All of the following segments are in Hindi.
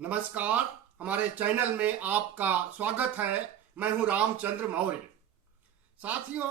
नमस्कार, हमारे चैनल में आपका स्वागत है। मैं हूं रामचंद्र मौर्य। साथियों,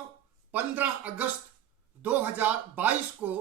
15 अगस्त 2022 को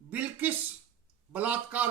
बिल्किस बलात्कार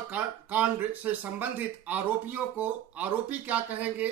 कांड से संबंधित आरोपियों को, आरोपी क्या कहेंगे,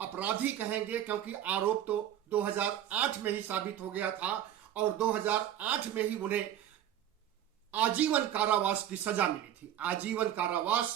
अपराधी कहेंगे, क्योंकि आरोप तो 2008 में ही साबित हो गया था और 2008 में ही उन्हें आजीवन कारावास की सजा मिली थी। आजीवन कारावास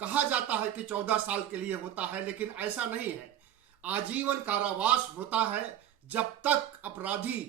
कहा जाता है कि 14 साल के लिए होता है, लेकिन ऐसा नहीं है। आजीवन कारावास होता है जब तक अपराधी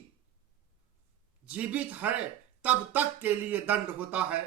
जीवित है, तब तक के लिए दंड होता है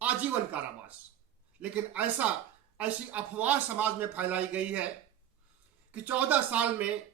आजीवन कारावास। लेकिन ऐसी अफवाह समाज में फैलाई गई है कि 14 साल में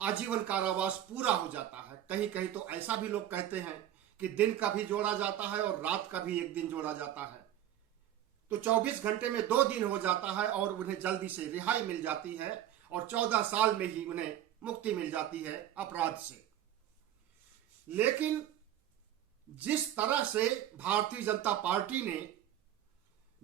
आजीवन कारावास पूरा हो जाता है। कहीं कहीं तो ऐसा भी लोग कहते हैं कि दिन का भी जोड़ा जाता है और रात का भी एक दिन जोड़ा जाता है, तो 24 घंटे में 2 दिन हो जाता है और उन्हें जल्दी से रिहाई मिल जाती है और 14 साल में ही उन्हें मुक्ति मिल जाती है अपराध से। लेकिन जिस तरह से भारतीय जनता पार्टी ने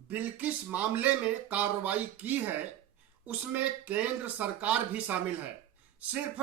बिल्किस मामले में कार्रवाई की है, उसमें केंद्र सरकार भी शामिल है। सिर्फ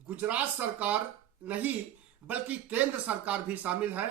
गुजरात सरकार नहीं बल्कि केंद्र सरकार भी शामिल है।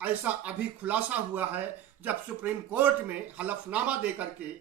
ऐसा अभी खुलासा हुआ है जब सुप्रीम कोर्ट में हलफनामा देकर के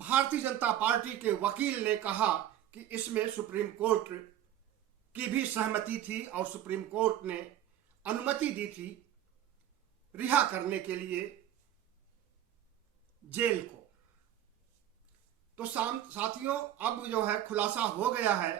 भारतीय जनता पार्टी के वकील ने कहा कि इसमें सुप्रीम कोर्ट की भी सहमति थी और सुप्रीम कोर्ट ने अनुमति दी थी रिहा करने के लिए जेल को। तो साथियों, अब जो है खुलासा हो गया है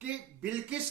कि बिल्किस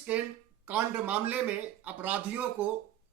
कांड मामले में अपराधियों को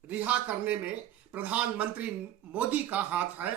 रिहा करने में प्रधानमंत्री मोदी का हाथ है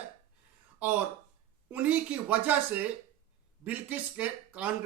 और उन्हीं की वजह से बिल्किस के कांड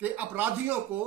के अपराधियों को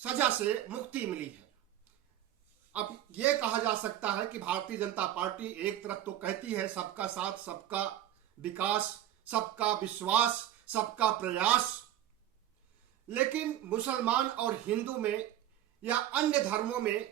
सजा से मुक्ति मिली है। अब यह कहा जा सकता है कि भारतीय जनता पार्टी एक तरफ तो कहती है सबका साथ, सबका विकास, सबका विश्वास, सबका प्रयास, लेकिन मुसलमान और हिंदू में या अन्य धर्मों में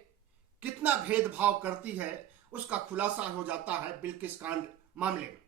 कितना भेदभाव करती है उसका खुलासा हो जाता है बिल्किस कांड मामले में।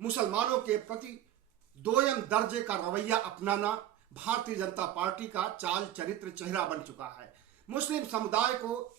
मुसलमानों के प्रति दोयम दर्जे का रवैया अपनाना भारतीय जनता पार्टी का चाल चरित्र चेहरा बन चुका है। मुस्लिम समुदाय को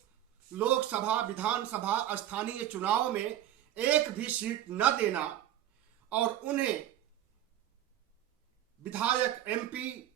लोकसभा, विधानसभा, स्थानीय चुनाव में एक भी सीट न देना और उन्हें विधायक, एमपी,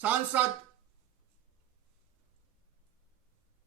सांसद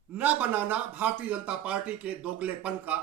न बनाना भारतीय जनता पार्टी के दोगलेपन का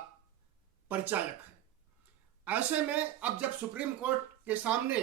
परिचायक है। ऐसे में अब जब सुप्रीम कोर्ट के सामने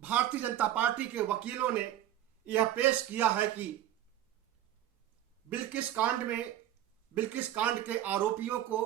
भारतीय जनता पार्टी के वकीलों ने यह पेश किया है कि बिल्किस कांड के आरोपियों को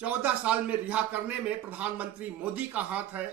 14 साल में रिहा करने में प्रधानमंत्री मोदी का हाथ है,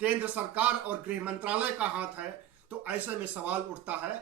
केंद्र सरकार और गृह मंत्रालय का हाथ है, तो ऐसे में सवाल उठता है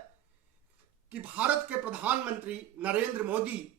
कि भारत के प्रधानमंत्री नरेंद्र मोदी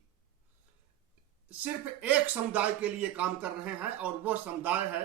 सिर्फ एक समुदाय के लिए काम कर रहे हैं और वह समुदाय है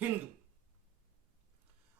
हिंदू,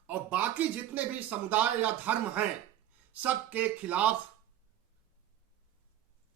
और बाकी जितने भी समुदाय या धर्म हैं सबके खिलाफ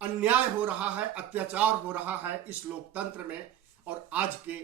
अन्याय हो रहा है, अत्याचार हो रहा है इस लोकतंत्र में। और आज के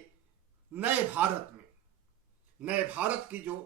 नए भारत की जो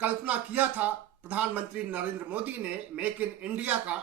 कल्पना किया था प्रधानमंत्री नरेंद्र मोदी ने मेक इन इंडिया का,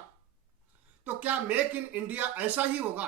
तो क्या मेक इन इंडिया ऐसा ही होगा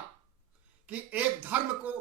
कि एक धर्म को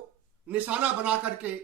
निशाना बना करके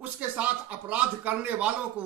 उसके साथ अपराध करने वालों को,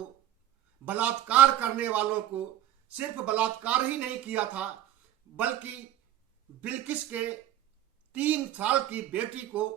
बलात्कार करने वालों को सिर्फ बलात्कार ही नहीं किया था बल्कि बिल्किस के 3 साल की बेटी को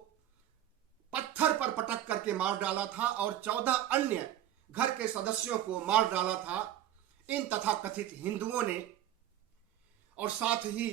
पत्थर पर पटक करके मार डाला था और 14 अन्य घर के सदस्यों को मार डाला था इन तथाकथित हिंदुओं ने, और साथ ही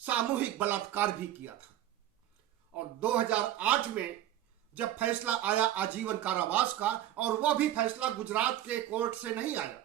सामूहिक बलात्कार भी किया था। और 2008 में जब फैसला आया आजीवन कारावास का, और वह भी फैसला गुजरात के कोर्ट से नहीं आया,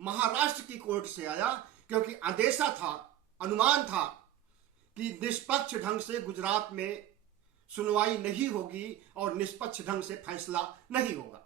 महाराष्ट्र की कोर्ट से आया, क्योंकि अंदेशा था, अनुमान था कि निष्पक्ष ढंग से गुजरात में सुनवाई नहीं होगी और निष्पक्ष ढंग से फैसला नहीं होगा।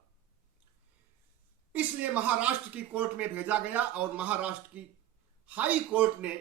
इसलिए महाराष्ट्र की कोर्ट में भेजा गया और महाराष्ट्र की हाई कोर्ट ने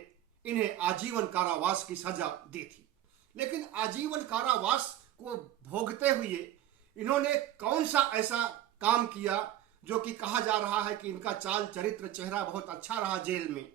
इन्हें आजीवन कारावास की सजा दी थी। लेकिन आजीवन कारावास को भोगते हुए इन्होंने कौन सा ऐसा काम किया जो कि कहा जा रहा है कि इनका चाल चरित्र चेहरा बहुत अच्छा रहा जेल में।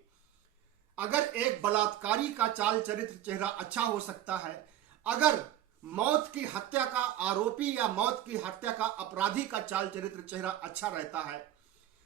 अगर एक बलात्कारी का चाल चरित्र चेहरा अच्छा हो सकता है, अगर मौत की हत्या का आरोपी या मौत की हत्या का अपराधी का चाल चरित्र चेहरा अच्छा रहता है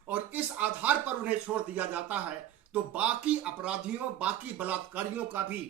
और इस आधार पर उन्हें छोड़ दिया जाता है, तो बाकी अपराधियों, बाकी बलात्कारियों का भी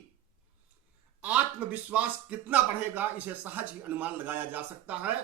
आत्मविश्वास कितना बढ़ेगा इसे सहज ही अनुमान लगाया जा सकता है।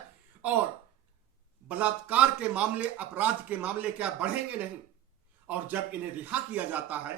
और बलात्कार के मामले, अपराध के मामले क्या बढ़ेंगे नहीं। और जब इन्हें रिहा किया जाता है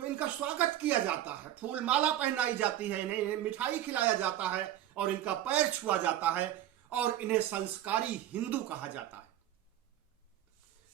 तो इनका स्वागत किया जाता है, फूल माला पहनाई जाती है, इन्हें मिठाई खिलाया जाता है और इनका पैर छुआ जाता है और इन्हें संस्कारी हिंदू कहा जाता है।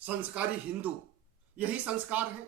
संस्कारी हिंदू यही संस्कार है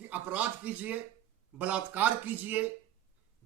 कि अपराध कीजिए, बलात्कार कीजिए,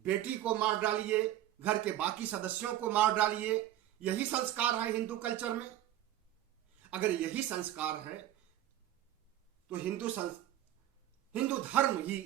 बेटी को मार डालिए, घर के बाकी सदस्यों को मार डालिए, यही संस्कार है हिंदू कल्चर में। अगर यही संस्कार है तो हिंदू धर्म ही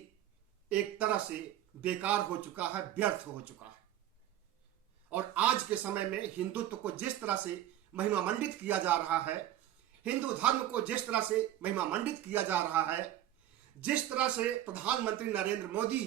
एक तरह से बेकार हो चुका है, व्यर्थ हो चुका है। और आज के समय में हिंदुत्व को जिस तरह से महिमा मंडित किया जा रहा है, हिंदू धर्म को जिस तरह से महिमा मंडित किया जा रहा है, जिस तरह से प्रधानमंत्री नरेंद्र मोदी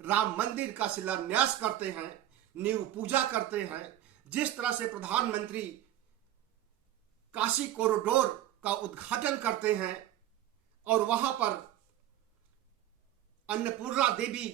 राम मंदिर का शिलान्यास करते हैं, नींव पूजा करते हैं, जिस तरह से प्रधानमंत्री काशी कॉरिडोर का उद्घाटन करते हैं और वहां पर अन्नपूर्णा देवी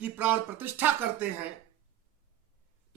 की प्राण प्रतिष्ठा करते हैं,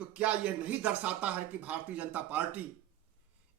तो क्या यह नहीं दर्शाता है कि भारतीय जनता पार्टी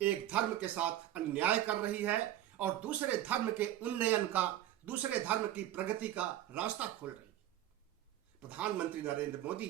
एक धर्म के साथ अन्याय कर रही है और दूसरे धर्म के उन्नयन का, दूसरे धर्म की प्रगति का रास्ता खोल रही है। प्रधानमंत्री नरेंद्र मोदी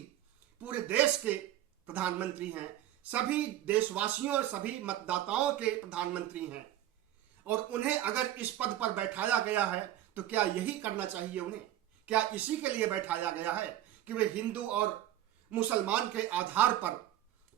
पूरे देश के प्रधानमंत्री हैं, सभी देशवासियों, सभी मतदाताओं के प्रधानमंत्री हैं और उन्हें अगर इस पद पर बैठाया गया है तो क्या यही करना चाहिए उन्हें? क्या इसी के लिए बैठाया गया है कि वे हिंदू और मुसलमान के आधार पर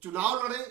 चुनाव लड़ें,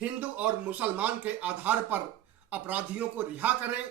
हिंदू और मुसलमान के आधार पर अपराधियों को रिहा करें,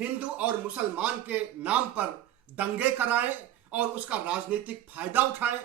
हिंदू और मुसलमान के नाम पर दंगे कराएं और उसका राजनीतिक फायदा उठाएं?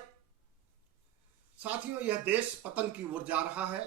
साथियों, यह देश पतन की ओर जा रहा है।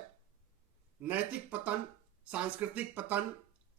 नैतिक पतन, सांस्कृतिक पतन,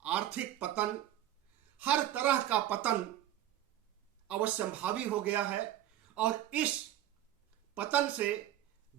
आर्थिक पतन, हर तरह का पतन अवश्यंभावी हो गया है और इस पतन से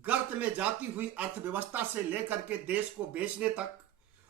गर्त में जाती हुई अर्थव्यवस्था से लेकर के देश को बेचने तक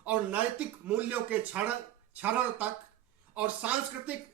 और नैतिक मूल्यों के क्षरण तक और सांस्कृतिक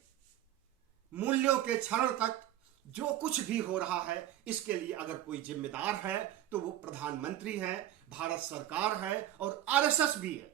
मूल्यों के क्षरण तक जो कुछ भी हो रहा है, इसके लिए अगर कोई जिम्मेदार है तो वो प्रधानमंत्री है, भारत सरकार है और आरएसएस भी है।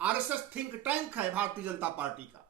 आरएसएस थिंक टैंक है भारतीय जनता पार्टी का।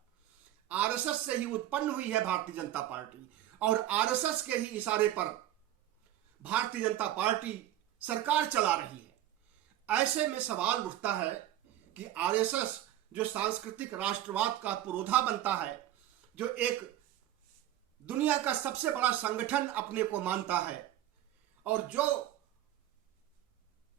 आरएसएस से ही उत्पन्न हुई है भारतीय जनता पार्टी और आरएसएस के ही इशारे पर भारतीय जनता पार्टी सरकार चला रही है। ऐसे में सवाल उठता है कि आरएसएस जो सांस्कृतिक राष्ट्रवाद का पुरोधा बनता है, जो एक दुनिया का सबसे बड़ा संगठन अपने को मानता है और जो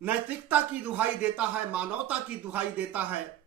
नैतिकता की दुहाई देता है, मानवता की दुहाई देता है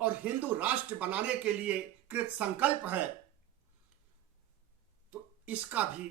और हिंदू राष्ट्र बनाने के लिए कृत संकल्प है, तो इसका भी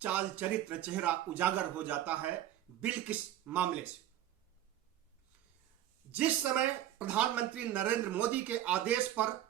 चाल चरित्र चेहरा उजागर हो जाता है बिल्किस मामले से। जिस समय प्रधानमंत्री नरेंद्र मोदी के आदेश पर,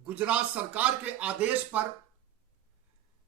गुजरात सरकार के आदेश पर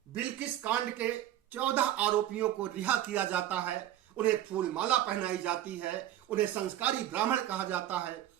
बिल्किस कांड के 14 आरोपियों को रिहा किया जाता है, उन्हें फूल माला पहनाई जाती है, उन्हें संस्कारी ब्राह्मण कहा जाता है,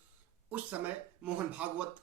उस समय मोहन भागवत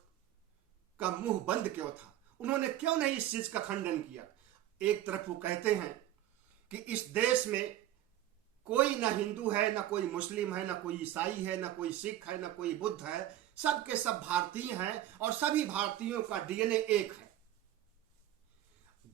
का मुंह बंद क्यों था? उन्होंने क्यों नहीं इस चीज का खंडन किया? एक तरफ वो कहते हैं कि इस देश में कोई ना हिंदू है, ना कोई मुस्लिम है, ना कोई ईसाई है, ना कोई सिख है, ना कोई बुद्ध है, सब के सब भारतीय हैं और सभी भारतीयों का डीएनए एक है।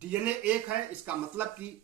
डीएनए एक है, इसका मतलब कि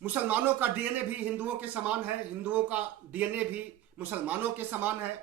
मुसलमानों का डीएनए भी हिंदुओं के समान है, हिंदुओं का डीएनए भी मुसलमानों के समान है।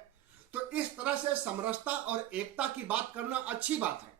तो इस तरह से समरसता और एकता की बात करना अच्छी बात है,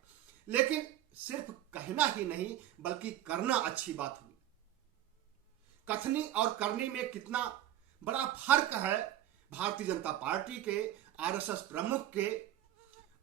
लेकिन सिर्फ कहना ही नहीं बल्कि करना अच्छी बात हुई। कथनी और करनी में कितना बड़ा फर्क है भारतीय जनता पार्टी के, आरएसएस प्रमुख के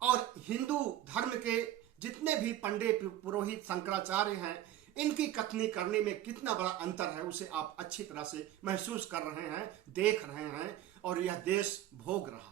और हिंदू धर्म के जितने भी पंडित पुरोहित शंकराचार्य हैं, इनकी कथनी करने में कितना बड़ा अंतर है उसे आप अच्छी तरह से महसूस कर रहे हैं, देख रहे हैं, और यह देश भोग रहा है।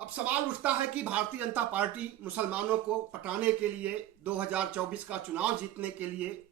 अब सवाल उठता है कि भारतीय जनता पार्टी मुसलमानों को पटाने के लिए, 2024 का चुनाव जीतने के लिए,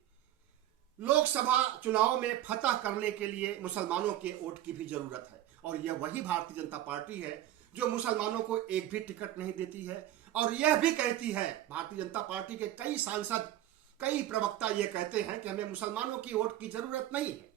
लोकसभा चुनाव में फतह करने के लिए मुसलमानों के वोट की भी जरूरत है। और यह वही भारतीय जनता पार्टी है जो मुसलमानों को एक भी टिकट नहीं देती है, और यह भी कहती है, भारतीय जनता पार्टी के कई सांसद, कई प्रवक्ता ये कहते हैं कि हमें मुसलमानों की वोट की जरूरत नहीं है।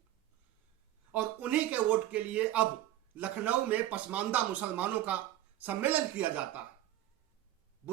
और उन्हीं के वोट के लिए अब लखनऊ में पसमानदा मुसलमानों का सम्मेलन किया जाता है।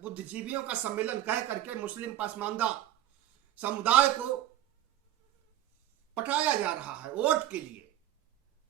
बुद्धिजीवियों का सम्मेलन कह करके मुस्लिम पसमानदा समुदाय को पटाया जा रहा है वोट के लिए।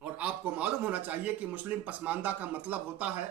और आपको मालूम होना चाहिए कि मुस्लिम पसमानदा का मतलब होता है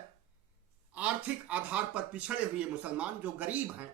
आर्थिक आधार पर पिछड़े हुए मुसलमान जो गरीब हैं,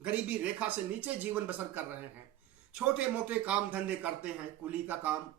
गरीबी रेखा से नीचे जीवन बसर कर रहे हैं, छोटे मोटे काम धंधे करते हैं, कुली का काम,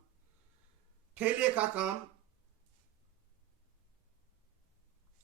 ठेले का काम,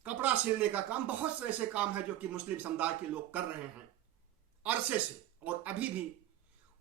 कपड़ा सिलने का काम, बहुत से ऐसे काम है जो कि मुस्लिम समुदाय के लोग कर रहे हैं अरसे से, और अभी भी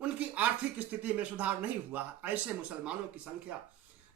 उनकी आर्थिक स्थिति में सुधार नहीं हुआ है। ऐसे मुसलमानों की संख्या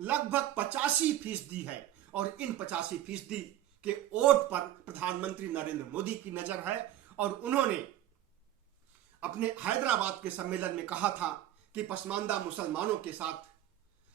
लगभग 85% है, और इन 85% के वोट पर प्रधानमंत्री नरेंद्र मोदी की नजर है। और उन्होंने अपने हैदराबाद के सम्मेलन में कहा था कि पसमानदा मुसलमानों के साथ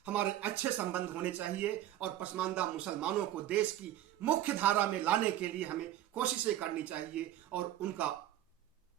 हमारे अच्छे संबंध होने चाहिए, और पसमानदा मुसलमानों को देश की मुख्य धारा में लाने के लिए हमें कोशिशें करनी चाहिए और उनका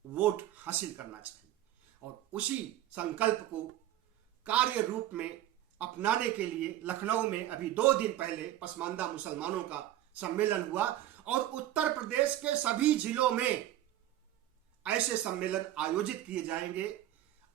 वोट हासिल करना चाहिए। और उसी संकल्प को कार्य रूप में अपनाने के लिए लखनऊ में अभी 2 दिन पहले पसमानदा मुसलमानों का सम्मेलन हुआ, और उत्तर प्रदेश के सभी जिलों में ऐसे सम्मेलन आयोजित किए जाएंगे।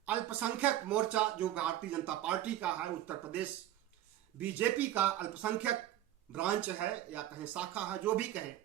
अल्पसंख्यक मोर्चा जो भारतीय जनता पार्टी का है, उत्तर प्रदेश बीजेपी का अल्पसंख्यक ब्रांच है या कहें शाखा है, जो भी कहें,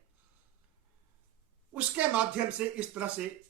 उसके माध्यम से इस तरह से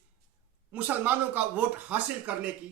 मुसलमानों का वोट हासिल करने की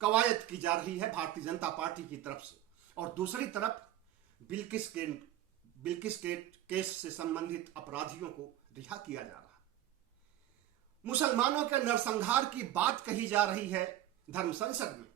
कवायद की जा रही है भारतीय जनता पार्टी की तरफ से। और दूसरी तरफ बिल्किस के केस से संबंधित अपराधियों को रिहा किया जा रहा है। मुसलमानों के नरसंहार की बात कही जा रही है धर्म संसद में।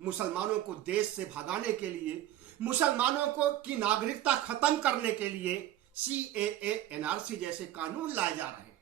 मुसलमानों को देश से भगाने के लिए, मुसलमानों को की नागरिकता खत्म करने के लिए CAA NRC जैसे कानून लाए जा रहे हैं,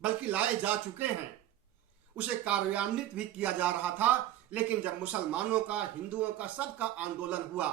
बल्कि लाए जा चुके हैं। उसे कार्यान्वित भी किया जा रहा था, लेकिन जब मुसलमानों का, हिंदुओं का, सबका आंदोलन हुआ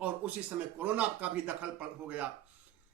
और उसी समय कोरोना का भी दखल हो गया,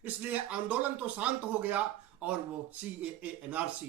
इसलिए आंदोलन तो शांत हो गया और वो CAA NRC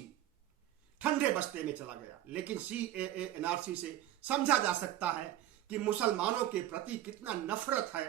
ठंडे बस्ते में चला गया। लेकिन CAA NRC से समझा जा सकता है कि मुसलमानों के प्रति कितना नफरत है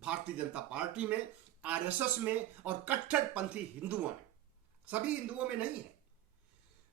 भारतीय जनता पार्टी में, RSS में और कट्टरपंथी हिंदुओं में। सभी हिंदुओं में नहीं है,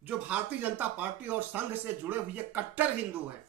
जो भारतीय जनता पार्टी और संघ से जुड़े हुए कट्टर हिंदू हैं,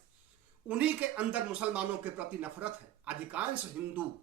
उन्हीं के अंदर मुसलमानों के प्रति नफरत है। अधिकांश हिंदू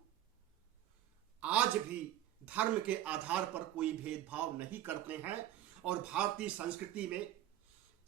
आज भी धर्म के आधार पर कोई भेदभाव नहीं करते हैं, और भारतीय संस्कृति में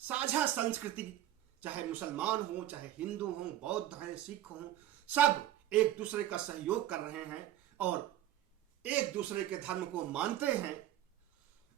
साझा संस्कृति, चाहे मुसलमान हो, चाहे हिंदू हो, बौद्ध हैं, सिख हो, सब एक दूसरे का सहयोग कर रहे हैं और एक दूसरे के धर्म को मानते हैं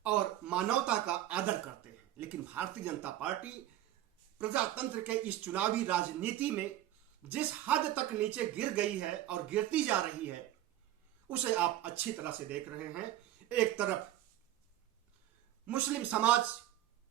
और मानवता का आदर करते हैं। लेकिन भारतीय जनता पार्टी प्रजातंत्र के इस चुनावी राजनीति में जिस हद तक नीचे गिर गई है और गिरती जा रही है, उसे आप अच्छी तरह से देख रहे हैं। एक तरफ मुस्लिम समाज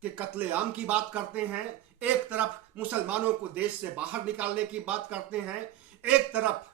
के कत्लेआम की बात करते हैं, एक तरफ मुसलमानों को देश से बाहर निकालने की बात करते हैं, एक तरफ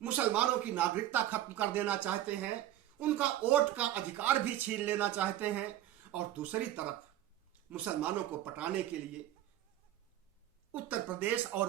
मुसलमानों की नागरिकता खत्म कर देना चाहते हैं, उनका वोट का अधिकार भी छीन लेना चाहते हैं, और दूसरी तरफ मुसलमानों को पटाने के लिए उत्तर प्रदेश और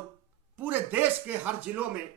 पूरे देश के हर जिलों में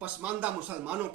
पसमानदा मुसलमानों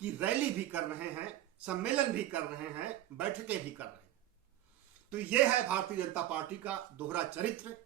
की रैली भी कर रहे हैं, सम्मेलन भी कर रहे हैं, बैठकें भी कर रहे हैं। तो यह है भारतीय जनता पार्टी का दोहरा चरित्र,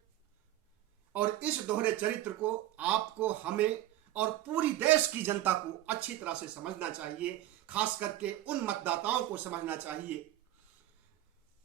और इस दोहरे चरित्र को आपको, हमें और पूरी देश की जनता को अच्छी तरह से समझना चाहिए। खास करके उन मतदाताओं को समझना चाहिए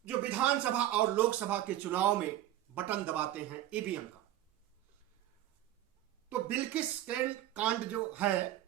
जो विधानसभा और लोकसभा के चुनाव में बटन दबाते हैं EVM का। तो बिल्किस कांड जो है,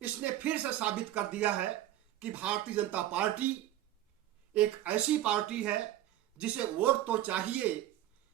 इसने फिर से साबित कर दिया है कि भारतीय जनता पार्टी एक ऐसी पार्टी है जिसे वोट तो चाहिए,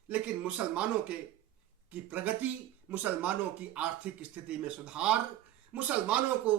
लेकिन मुसलमानों की प्रगति, मुसलमानों की आर्थिक स्थिति में सुधार, मुसलमानों को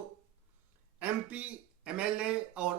एमपी, एमएलए और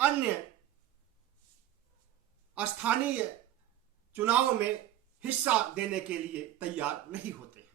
अन्य स्थानीय चुनाव में हिस्सा देने के लिए तैयार नहीं होते हैं।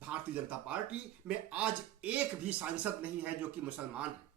भारतीय जनता पार्टी में आज एक भी सांसद नहीं है जो कि मुसलमान है।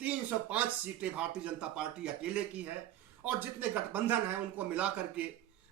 305 सीटें भारतीय जनता पार्टी अकेले की है और जितने गठबंधन हैं उनको मिलाकर के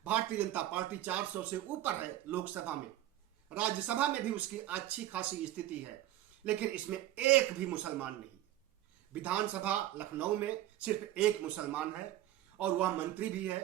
भारतीय जनता पार्टी 400 से ऊपर है लोकसभा में। राज्यसभा में भी उसकी अच्छी खासी स्थिति है, लेकिन इसमें एक भी मुसलमान नहीं। विधानसभा लखनऊ में सिर्फ एक मुसलमान है और वह मंत्री भी है।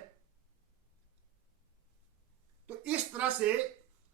तो इस तरह से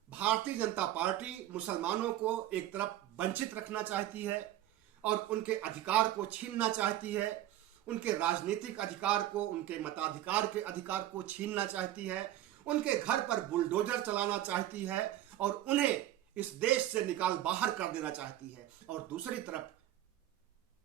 भारतीय जनता पार्टी मुसलमानों को एक तरफ वंचित रखना चाहती है और उनके अधिकार को छीनना चाहती है, उनके राजनीतिक अधिकार को, उनके मताधिकार के अधिकार को छीनना चाहती है, उनके घर पर बुलडोजर चलाना चाहती है और उन्हें इस देश से निकाल बाहर कर देना चाहती है। और दूसरी तरफ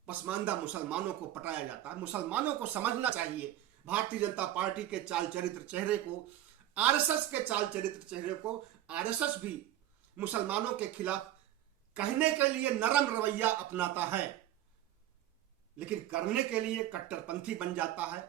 पसमानदा मुसलमानों को पटाया जाता है। मुसलमानों को समझना चाहिए भारतीय जनता पार्टी के चाल चरित्र चेहरे को, आरएसएस के चाल चरित्र चेहरे को। आरएसएस भी मुसलमानों के खिलाफ कहने के लिए नरम रवैया अपनाता है, लेकिन करने के लिए कट्टरपंथी बन जाता है।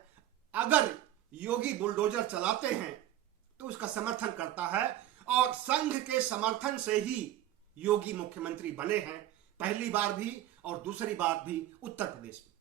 अगर योगी बुलडोजर चलाते हैं तो उसका समर्थन करता है और संघ के समर्थन से ही योगी मुख्यमंत्री बने हैं, पहली बार भी और दूसरी बार भी उत्तर प्रदेश में।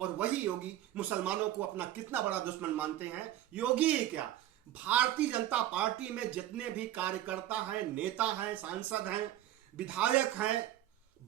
और वही योगी मुसलमानों को अपना कितना बड़ा दुश्मन मानते हैं। योगी ही क्या, भारतीय जनता पार्टी में जितने भी कार्यकर्ता हैं, नेता हैं, सांसद हैं, विधायक हैं,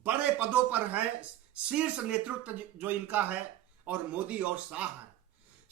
बड़े पदों पर हैं, शीर्ष नेतृत्व जो इनका है, और मोदी और शाह हैं,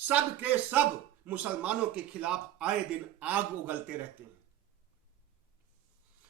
सब के सब मुसलमानों के खिलाफ आए दिन आग उगलते रहते हैं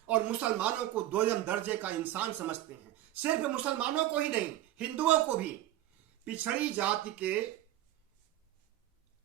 और मुसलमानों को दोयम दर्जे का इंसान समझते हैं। सिर्फ मुसलमानों को ही नहीं, हिंदुओं को भी पिछड़ी जाति के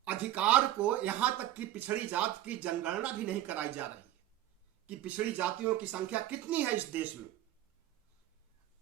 अधिकार को, यहां तक कि पिछड़ी जाति की जनगणना भी नहीं कराई जा रही है कि पिछड़ी जातियों की संख्या कितनी है इस देश में।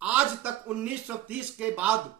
आज तक 1930 के बाद,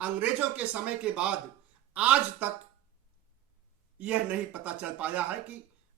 अंग्रेजों के समय के बाद आज तक यह नहीं पता चल पाया है कि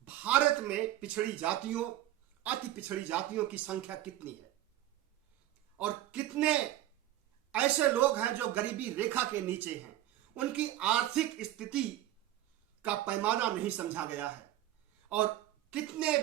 भारत में पिछड़ी जातियों, अति पिछड़ी जातियों की संख्या कितनी है और कितने ऐसे लोग हैं जो गरीबी रेखा के नीचे हैं। उनकी आर्थिक स्थिति का पैमाना नहीं समझा गया है और कितने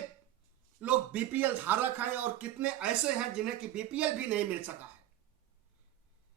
लोग बीपीएल धारक हैं और कितने ऐसे हैं जिन्हें कि बीपीएल भी नहीं मिल सका है।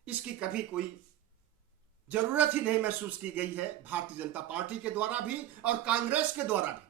इसकी कभी कोई जरूरत ही नहीं महसूस की गई है भारतीय जनता पार्टी के द्वारा भी और कांग्रेस के द्वारा भी।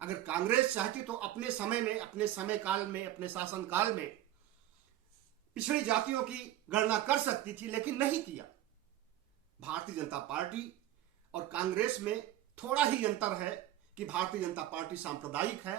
अगर कांग्रेस चाहती तो अपने समय में, अपने समय काल में, अपने शासन काल में पिछड़ी जातियों की गणना कर सकती थी, लेकिन नहीं किया। भारतीय जनता पार्टी और कांग्रेस में थोड़ा ही अंतर है कि भारतीय जनता पार्टी सांप्रदायिक है,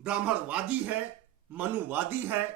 ब्राह्मणवादी है, मनुवादी है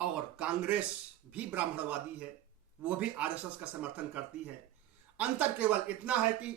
और कांग्रेस भी ब्राह्मणवादी है, वो भी आरएसएस का समर्थन करती है। अंतर केवल इतना है कि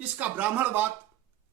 इसका ब्राह्मणवाद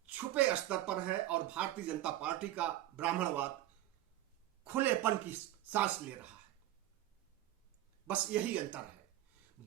छुपे स्तर पर है और भारतीय जनता पार्टी का ब्राह्मणवाद खुलेपन की सांस ले रहा है। बस यही अंतर है।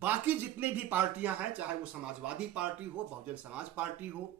बाकी जितनी भी पार्टियां हैं, चाहे वो समाजवादी पार्टी हो, बहुजन समाज पार्टी हो,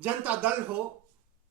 जनता दल हो,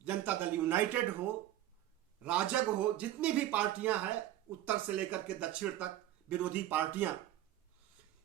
जनता दल यूनाइटेड हो, राजग हो, जितनी भी पार्टियां हैं उत्तर से लेकर के दक्षिण तक, विरोधी पार्टियां,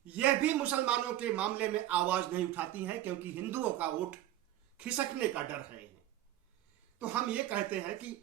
यह भी मुसलमानों के मामले में आवाज नहीं उठाती हैं क्योंकि हिंदुओं का वोट खिसकने का डर है इन्हें। तो हम ये कहते हैं कि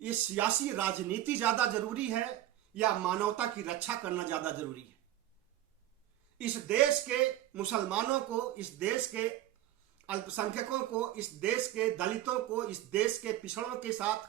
ये सियासी राजनीति ज्यादा जरूरी है या मानवता की रक्षा करना ज्यादा जरूरी है। इस देश के मुसलमानों को, इस देश के अल्पसंख्यकों को, इस देश के दलितों को, इस देश के पिछड़ों के साथ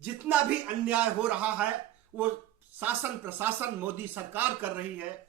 जितना भी अन्याय हो रहा है वो शासन प्रशासन, मोदी सरकार कर रही है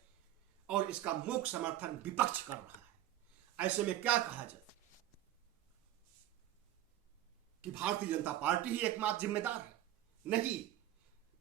और इसका मूक समर्थन विपक्ष कर रहा है। ऐसे में क्या कहा जाए कि भारतीय जनता पार्टी ही एकमात्र जिम्मेदार है? नहीं,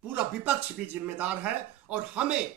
पूरा विपक्ष भी जिम्मेदार है और हमें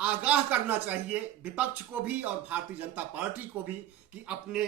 आगाह करना चाहिए विपक्ष को भी और भारतीय जनता पार्टी को भी कि अपने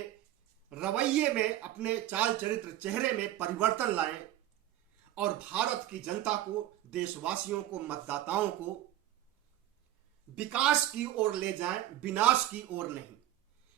रवैये में, अपने चाल चरित्र चेहरे में परिवर्तन लाएं और भारत की जनता को, देशवासियों को, मतदाताओं को विकास की ओर ले जाएं, विनाश की ओर नहीं।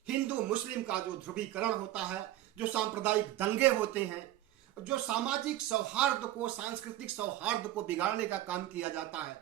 हिंदू मुस्लिम का जो ध्रुवीकरण होता है, जो सांप्रदायिक दंगे होते हैं, जो सामाजिक सौहार्द को, सांस्कृतिक सौहार्द को बिगाड़ने का काम किया जाता है,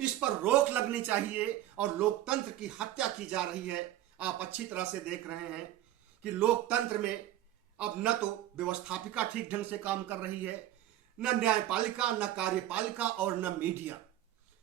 इस पर रोक लगनी चाहिए। और लोकतंत्र की हत्या की जा रही है। आप अच्छी तरह से देख रहे हैं कि लोकतंत्र में अब न तो व्यवस्थापिका ठीक ढंग से काम कर रही है, न न्यायपालिका, न कार्यपालिका और न मीडिया।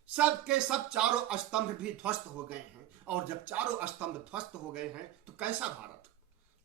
सब के सब चारों स्तंभ भी ध्वस्त हो गए हैं। और जब चारों स्तंभ ध्वस्त हो गए हैं तो कैसा भारत,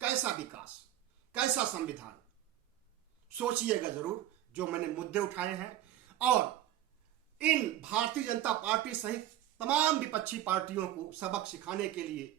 कैसा विकास, कैसा संविधान? सोचिएगा जरूर जो मैंने मुद्दे उठाए हैं। और इन भारतीय जनता पार्टी सहित तमाम विपक्षी पार्टियों को सबक सिखाने के लिए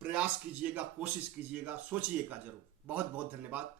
प्रयास कीजिएगा, कोशिश कीजिएगा, सोचिएगा जरूर। बहुत बहुत धन्यवाद।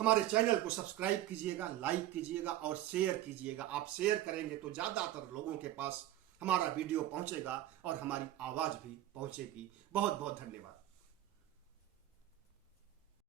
हमारे चैनल को सब्सक्राइब कीजिएगा, लाइक कीजिएगा और शेयर कीजिएगा। आप शेयर करेंगे तो ज़्यादातर लोगों के पास हमारा वीडियो पहुंचेगा और हमारी आवाज़ भी पहुंचेगी। बहुत बहुत धन्यवाद।